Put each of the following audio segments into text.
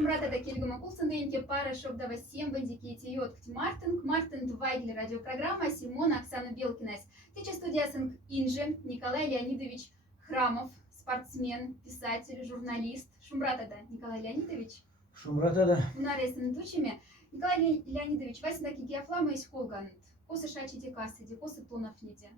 Шумрата да кельгума кулсанденьке пара шобдава сем вендиките йотkt Мартин Двайгель радиопрограмма Симона Оксана Белкинес. Тече студиясынг Инже Николай Леонидович Храмов, спортсмен, писатель, журналист. Шумрата да Николай Леонидович. Шумрата да. Унаресын тучами. Николай Леонидович, васиндаки геофлама из Холгант. Косы шачите кассиди, косы тонов ниде.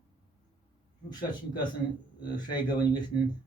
Шачин касын шайгаван вихнин.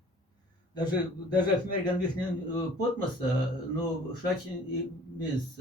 Даже в Мерган вихнин потмаса, но шачин без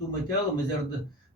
туматялом из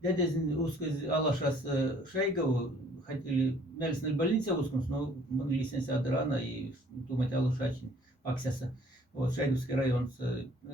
дядязин усказ алашас шайгаву хотели мяльснель больница ускус, но мы лисенся адрана и туматялу шачин аксяса. Вот Шайговский район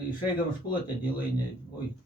и шайгаван школа это делает, ой,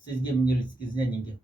сезгем нелицкий знанинги.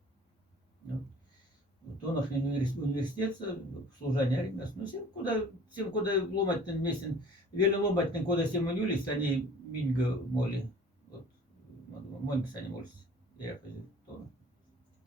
Тонов университет, служание армии, ну всем куда ломать месяц, вели ломать куда всем юлись, они минга моли, вот монька сани молись, я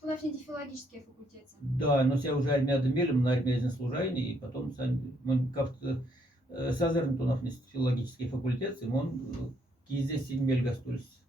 Тонов не филологические факультеты. Да, но все уже армия домелем на армии служение, и потом сами как-то сазерн тонов не филологические факультеты, он кизе синмель гастульс,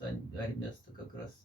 армия как раз.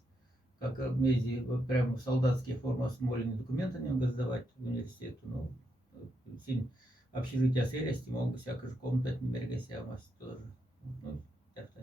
Как мези прямо в солдатские формы с молями документами могут сдавать в университет, ну, син общежитие серости могут всякое же комната не берегася масть тоже, ну, как-то.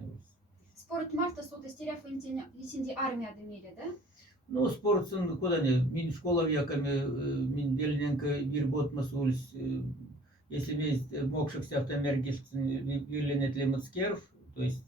Спорт Марта суд истеря лисинди армия демели, да? Ну, спорт сын куда не, мин школа веками, мин велененко вирбот масульс, если есть мокшихся автомергишцин веленет лемацкерв, то есть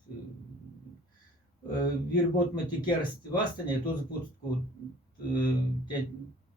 вирбот матикерст вастане, то запутку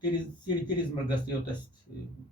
терроризм растет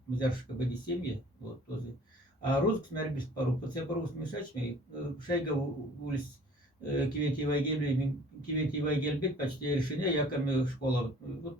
мзяршка бади семьи, вот тоже. А руск смербис пару, по це пару смешачми, шайга улис кивети вайгельбит почти решение, яками школа, вот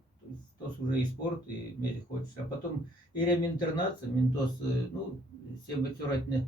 тос уже и спорт, и меди хочешь, а потом и реминтернация, минтос, ну, всем бацюратне.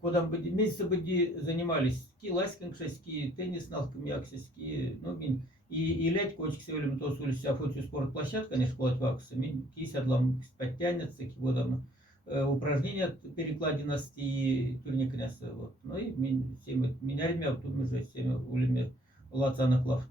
Куда бы месяца бы занимались ски ласкинг ски теннис налками аксиски ну мин и лять кочек сегодня то сулися фотю спорт площадка не школа вакса мин кисядлам подтянется ки водам упражнения перекладиности и турникнеса вот ну и мин всем меня армия тут уже всеми улими лацана клафт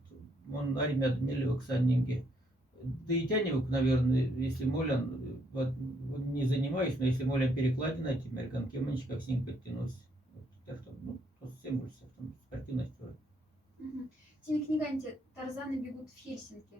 он армия дмели оксаннинги да и тяневок наверное если молян вот, не занимаюсь, но если моля перекладина, эти американки манчи как с ним подтянусь. Ну, всем больше спортивность. Тем книганте Тарзаны бегут в Хельсинки.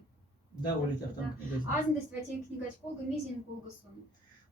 Да, улетя в том книга. Азндость в тем книгать колга мизин колга сон.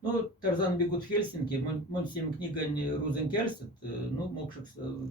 Ну, Тарзаны бегут в Хельсинки, мон всем книга не Рузенкельсет, ну, мокшик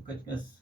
катьмес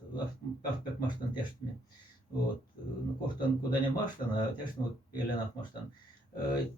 авпек маштан тештме. Вот, ну, кофтан куда не маштан, а тештме вот пеленав маштан.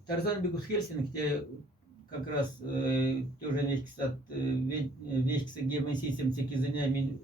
Тарзан бегут в Хельсинки, где как раз тоже вещи гемы систем теки занями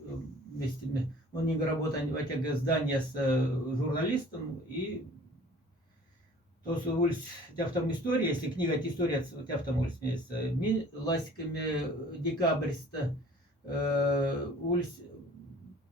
вместе он не работает в этих зданиях с журналистом и то что улиц там история если книга история там улиц мин ласиками декабрьста улиц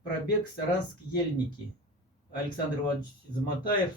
пробег Саранские ельники Александр Иванович Замотаев,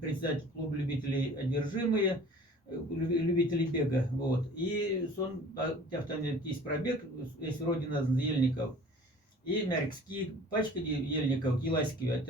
председатель клуба любителей одержимые, любителей бега. Вот. И сон, там есть пробег, есть родина ельников. И мяркские пачки ельников, гиласькие,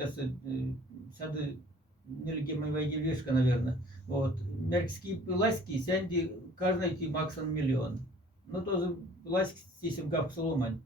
сяды нелегемой вайгельвешка, наверное. Вот. Мяркские ласьки, сянди, каждый максимум миллион. Ну, тоже ласьки с тесем как соломань.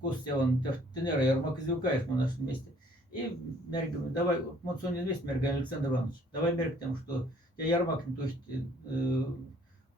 Костя он тенера ярмак извлекаешь мы в нашем месте и мергам давай вот сон известен мерга Александр Иванович давай мерг тем что я ярмак то есть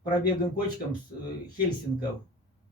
пробегом кочкам с Хельсинков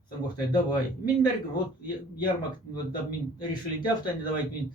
сам говорит давай мин мергам вот ярмак вот да мин решили тяфтани давай мин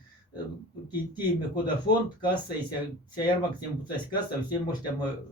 тиме куда фонд касса если вся ярмак тем путать касса все можете мы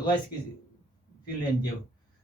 ласьки Финляндии.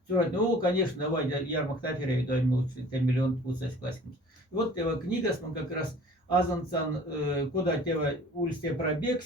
Ну, конечно, давай ярмак тафере, дай лучше 10 миллионов пуцать классиком. Вот эта книга, мы как раз Азанцан, куда тева улице пробег,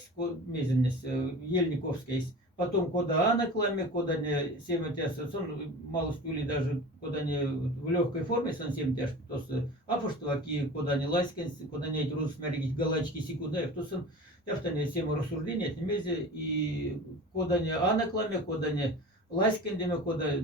мезенность Ельниковская, потом куда анакламе, куда не 7 сон мало стули даже куда не в легкой форме, сон 7 тяж, то есть апоштолаки, куда не ласкинцы, куда не эти русмерги, галачки, секунда, то сон тяфтане 7 рассуждений, мезе и куда не анакламе, куда не ласкиндеме, куда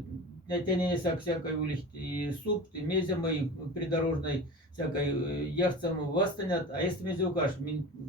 тянение всякой улицы, и суп, и мезема, и придорожной всякой ярцам вастанят, а если мне укаж,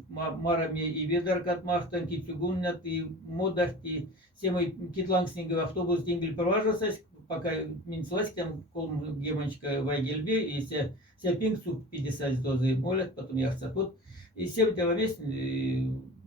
марами и ведаркат махтан, китюгуннят, и модахти, все мои китлангснинга автобус деньги проваживался, пока минцлась там колм гемончика вайгельбе, и вся пинксу 50 дозы молят, потом ярца тут, и всем тебя мест,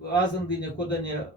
азандыня, куда не,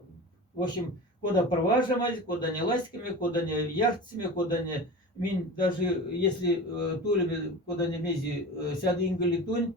в общем, куда проваживать, куда не ласками, куда не ярцами, куда не мин даже если тулями куда не мези сяды ингали тунь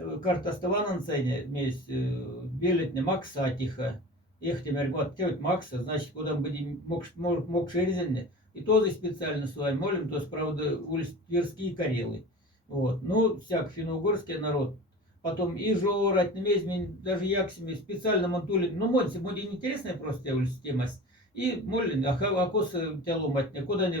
карта ставанан цене месь белетне макса тихо их темер год тевать макса значит куда будем мог шерзенне и тоже специально с вами молим то есть правда улиц Тверские Карелы вот ну всяк финно-угорский народ потом и жорать на мезь даже яксами специально мантули ну моди интересная просто улица тема и молин, а косы тебя ломать, куда они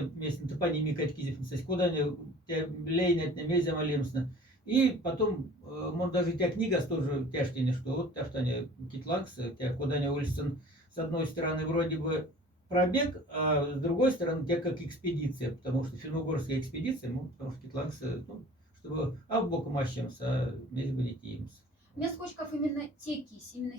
вместе топоними катькизифнуть, куда они тебя лейнять, не мезя молимся. И потом, может даже тебя книга тоже тяжкие, что вот автоне китлакс, тебя куда они улицы с одной стороны вроде бы пробег, а с другой стороны тебя как экспедиция, потому что финно-угорская экспедиция, ну, потому что китлакс, ну, чтобы боком ощемся, а вместе бы не тиемся. Мест кочков именно текис, именно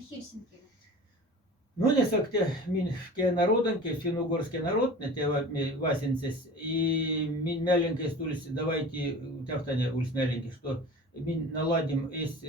Хельсинки. Ну, несколько минские народанки, финно-угорский народ, на те васенцес, и мин мяленькие стулись, давайте, тяфтане улис мяленькие, что мин наладим эс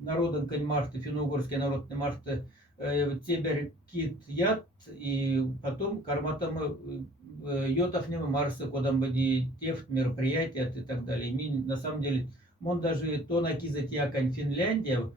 народанкань марты, финно-угорский народ марты, тебер кит яд, и потом карматам йотов нема марса, куда бди тефт мероприятия и так далее. Мин, на самом деле, мон даже то накизать якань Финляндия,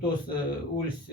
тос ульс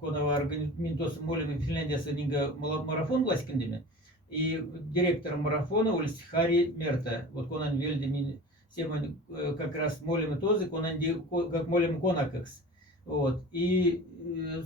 конова организмин тос молим Финляндия санига марафон власкандеми и директор марафона ульс Хари Мерта вот конан вельдемин семан как раз молим тозы конан как молим конакекс вот и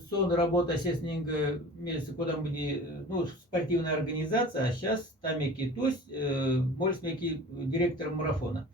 сон работа сеснинга месяца куда мы ну спортивная организация а сейчас тамики тось мольсмеки директор марафона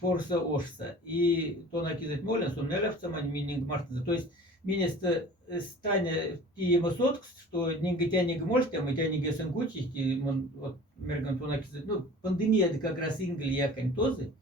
Форса Ошса. И то накидать молен, сон нелевцам, они мининг мартинза. То есть, минеста стане тиема соткс, что нингатя не гмольстям, и тя не гесенкучить, и вот мерган то накидать. Ну, пандемия это как раз ингли якань тозы.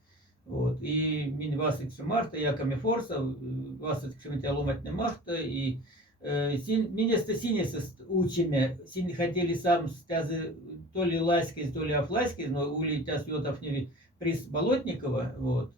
Вот. И мин васик марта, яками форса, васик шемитя ломать не марта, и минеста синеса учиме, син хотели сам стязы то ли ласьки, то ли афласьки, но ули тяс йотов не приз Болотникова, вот.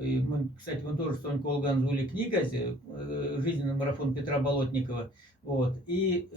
И мы, кстати, мы тоже что-нибудь колганзули книга, жизненный марафон Петра Болотникова, вот. И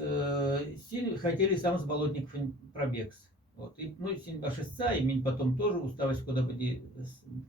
хотели сам с Болотников пробегс. Вот. И, ну, син башисца, и минь потом тоже уставать куда бы,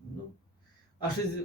ну, аж из,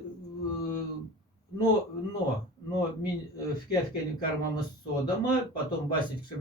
но минь в кефке карма массодама, потом басить, что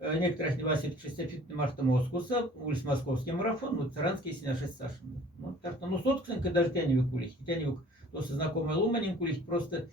некоторых не васит 6 марта Москуса, улиц Московский марафон, ну, Царанский синя 6 Сашин. Ну, так что, ну, сотксенька даже тя не выкулить, тя не выкулить, просто знакомый луманин кулить, просто,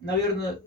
наверное,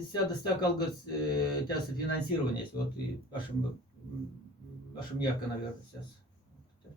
сяда стакалгас тя софинансирование, вот, и вашим яко, наверное, сейчас.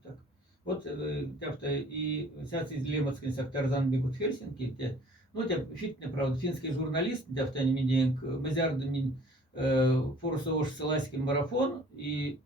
Так. Вот, тяфта, и сейчас из Лемоцкин Сактарзан бегут в Хельсинки, ну, тя фитне, правда, финский журналист, тяфта не медиенк, мазярда мин, Форсовош Селайский марафон и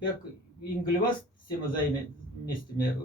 пяк ингливас всеми заими местами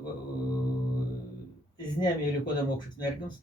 с днями или куда мог шекснергамс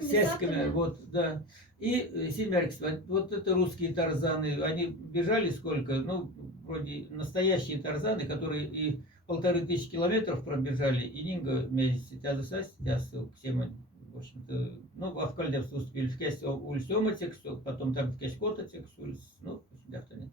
сяськами вот да и семеркс вот это русские тарзаны они бежали сколько ну вроде настоящие тарзаны которые и 1500 километров пробежали и нинга месяц тязасас тясу всем в общем-то, ну, а в Кальдев выступили в Кэс Ульсёма текст, потом там в Кэс Кота текст, ну, да, то не.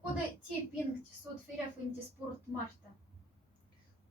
Кода те пинг сот феря финти спорт марта.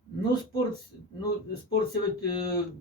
Ну, спорт сегодня,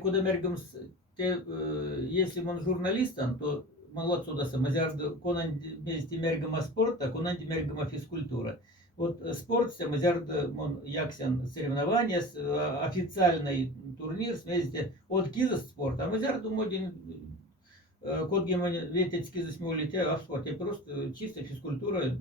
куда мергам, если он журналистом, то молодцу да самозярда, конан вместе мергама спорта, конан мергама физкультура. Вот спорт, мазярда, яксен соревнования, официальный турнир, вместе от кизас спорта, а мазярда модин, код гемон ветец кизас молите, а в спорте просто чисто физкультура,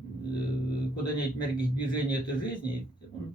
куда нет мерги движения этой жизни,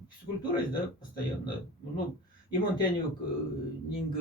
физкультура, да, постоянно, ну, и монтянюк нинг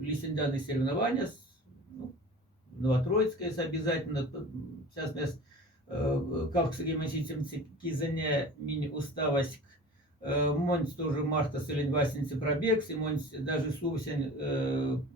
лисенданные соревнования, ну, Новотроицкое обязательно, сейчас мест как с гемоситем кизане мини уставость Монс тоже марта селен васенцы пробег, Монс даже сувсен,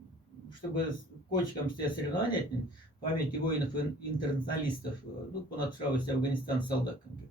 чтобы с кочкам все соревнования, памяти воинов-интернационалистов, ну, понадшався Афганистан солдатками.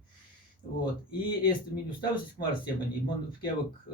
Вот. И если мы не уставились к Марсемани, он в кевок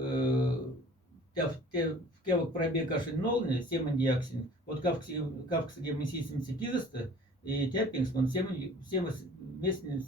пробег ашин нолны, семан яксин, вот кавкс гемисисим цикизаста, и тяппингс, он всем местный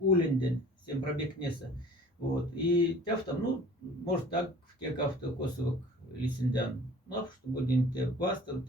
уленден, всем пробег неса. Вот. И тяв там, ну, может так, в кекавто косовок лисендян. Ну, чтобы один те паста,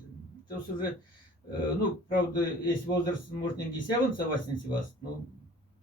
то уже, ну, правда, если возраст, может, не гисяван совасен вас, ну,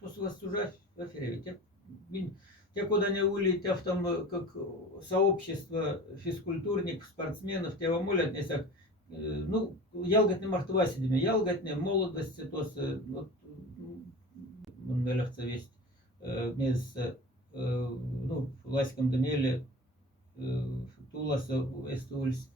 то у вас уже афере. Те, куда не ули, те там, как сообщество физкультурников, спортсменов, те вам молят, если, ну, ялгатне мартвасидами, ялгатне молодости, то с, вот, мелевца весть, без, ну, ласком домели, туласа, эстульс,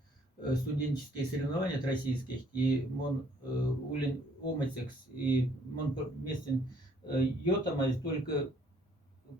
студенческие соревнования от российских, и мон улин оматекс, и мон местен йотама, только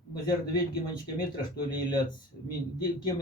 мазер 2 геманчика что ли, или от кем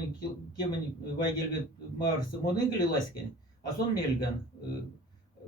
вайгельвет марс моныгали ласкин, а сон мельган,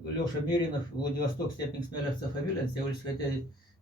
Леша Меринов, Владивосток, Степник Смелевца, фамилия, все улицы, хотя,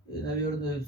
наверное,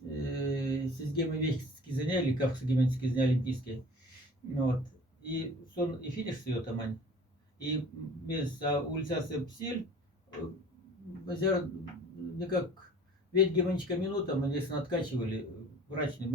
сизгемы вехские заняли, кавксагеманские заняли олимпийские. Вот. И сон и финиш с ее тамань. И без улица Сепсель, мазер никак ведь геманчика минута, мы здесь откачивали врачный,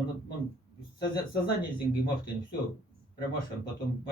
сознание зинги мафтин, все, промашан, потом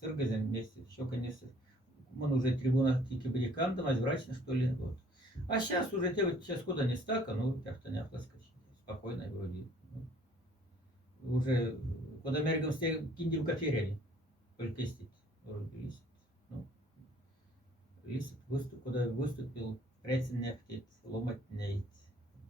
сыргазин вместе, еще конечно, мы уже трибуна тики были кантом, а врачный что ли, вот. А сейчас уже те вот сейчас куда не стака, ну как-то не опласкать, спокойно вроде, ну, уже куда мергом с киндим кафериани, только есть вроде лист, ну, лист куда выступил, рецин нефтить, ломать нефть.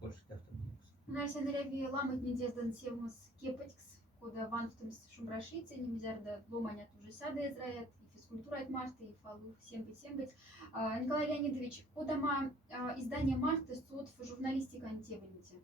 Больше автомобилей. Näissä neljä lammet niin tiedän sielus kepetiks, kуда вантумс шумрашицы, не мизарда ломанят уже сады израят, и физкультура Марты, и фалу всем быть. Николай Леонидович, куда ма издание Марты суд в журналистика антевалите?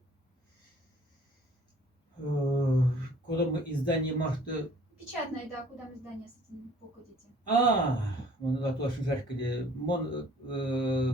Куда мы издание Марты? Печатное, да, куда мы издание с этим покудите? Он очень жарко, где мон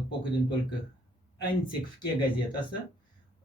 покудим только антик в ке газетаса.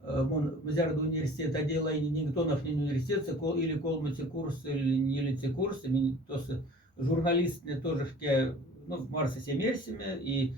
Мон мзярда университет отдела и Нингтонов не университет, или колмати курс, или не лице курс, то есть журналист не тоже в ке, ну, Марса Семерсиме, и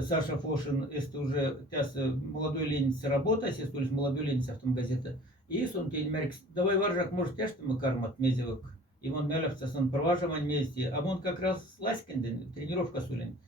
Саша Фошин, это уже тяс молодой ленец работа, если то есть молодой ленец автом газета, и сон тебе меркс, давай варжак, может, я что мы кармат мезевок, и он мелевца сон проваживань вместе, а он как раз с Ласкинден, тренировка сулин.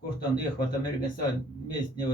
Кортан ехал от Американца, месть не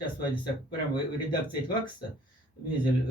тясвадися прямо в редакции Твакса, мезель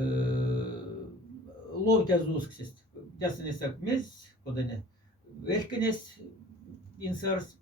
лов тязусксист, тясанися месть, подане, вехканес инсарс,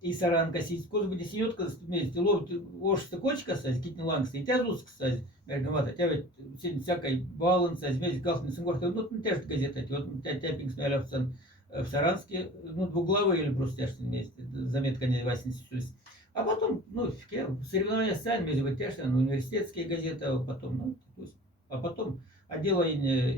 и саранка систь, козбуди синьотка, месть, лов ошста кочка сась, китни лангс, и тязуск сась, мергамата, тявит сень всякой баланс, сась, месть, галсный сингорта, вот ну теж газета, вот тяпинг смелявцан, в Саранске, ну, двуглавые или просто тяжкие вместе, заметка не 80. А потом, ну, соревнования сами, ну, университетские газеты, а потом, ну, а потом отделение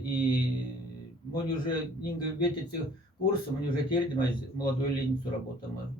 и мы уже не ветите курсом, мы уже теперь молодой леницу работаем.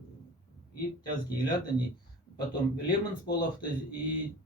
И тязги и лядани, потом Лемонс полавто и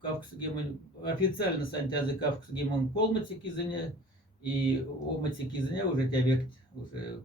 Кавксгемон, официально сантязы Кавксгемон полматики заня, и оматики заня уже тебя вект, уже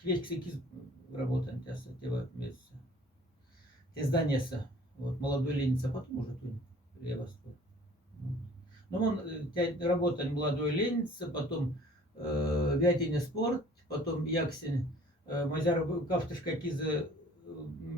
квечки работаем, тебя месяца. Те здания, вот, молодой ленится, потом уже тут левостой. Но он работает молодой ленится, потом вятине спорт, потом яксень, мазяр кафтышка киза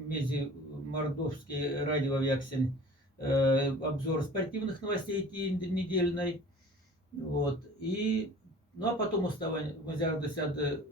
мези мордовский радио яксень, обзор спортивных новостей недельной, вот, и, ну, а потом уставание, мазяр досяда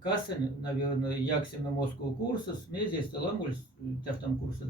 кассен, наверное, яксень на Москву курса, смези, стеламуль, там курсы,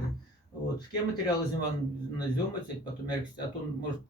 вот, в кем материалы зиман наземать, потом а то может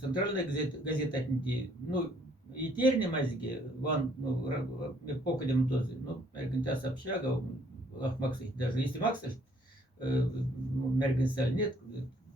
центральная газета, ну, и терни мазги, ван, ну, покадем тоже, ну, меркантяс общага, Максих, даже если Максих, нет,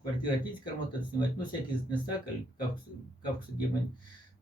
квартира тить кармота снимать, ну, всякие места, как гемань,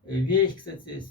Вещь, кстати,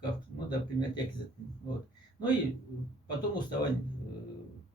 как, ну да, пример текста. Вот. Ну и потом уставань.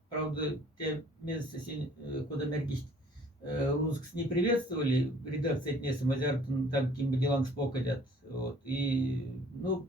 Правда, те место куда меркись русскс не приветствовали, редакция отнесла, мазяр там ким делам спокойят. Вот. И, ну,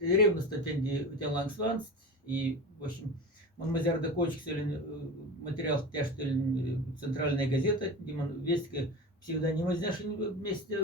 ревностно тен сванст, и, в общем, он мазяр до кочек материал тяж центральная газета, где он весь псевдоним из нашей вместе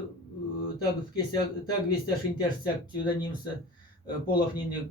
так в кесе так весь наши тяж всяк псевдонимса полов не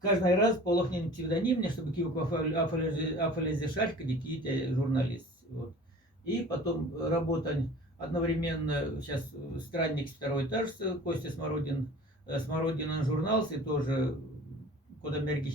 каждый раз полов не псевдоним, чтобы кивок афалезе шашка, какие-то журналист. Вот. И потом работа одновременно, сейчас странник второй этаж, Костя Смородин, Смородин журнал, и тоже куда мерги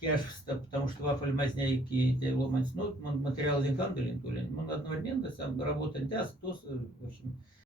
кешфста, потому что вафель мазняйки те ломать, ну, материал зинканделин, то ли, он одновременно сам работает, в общем,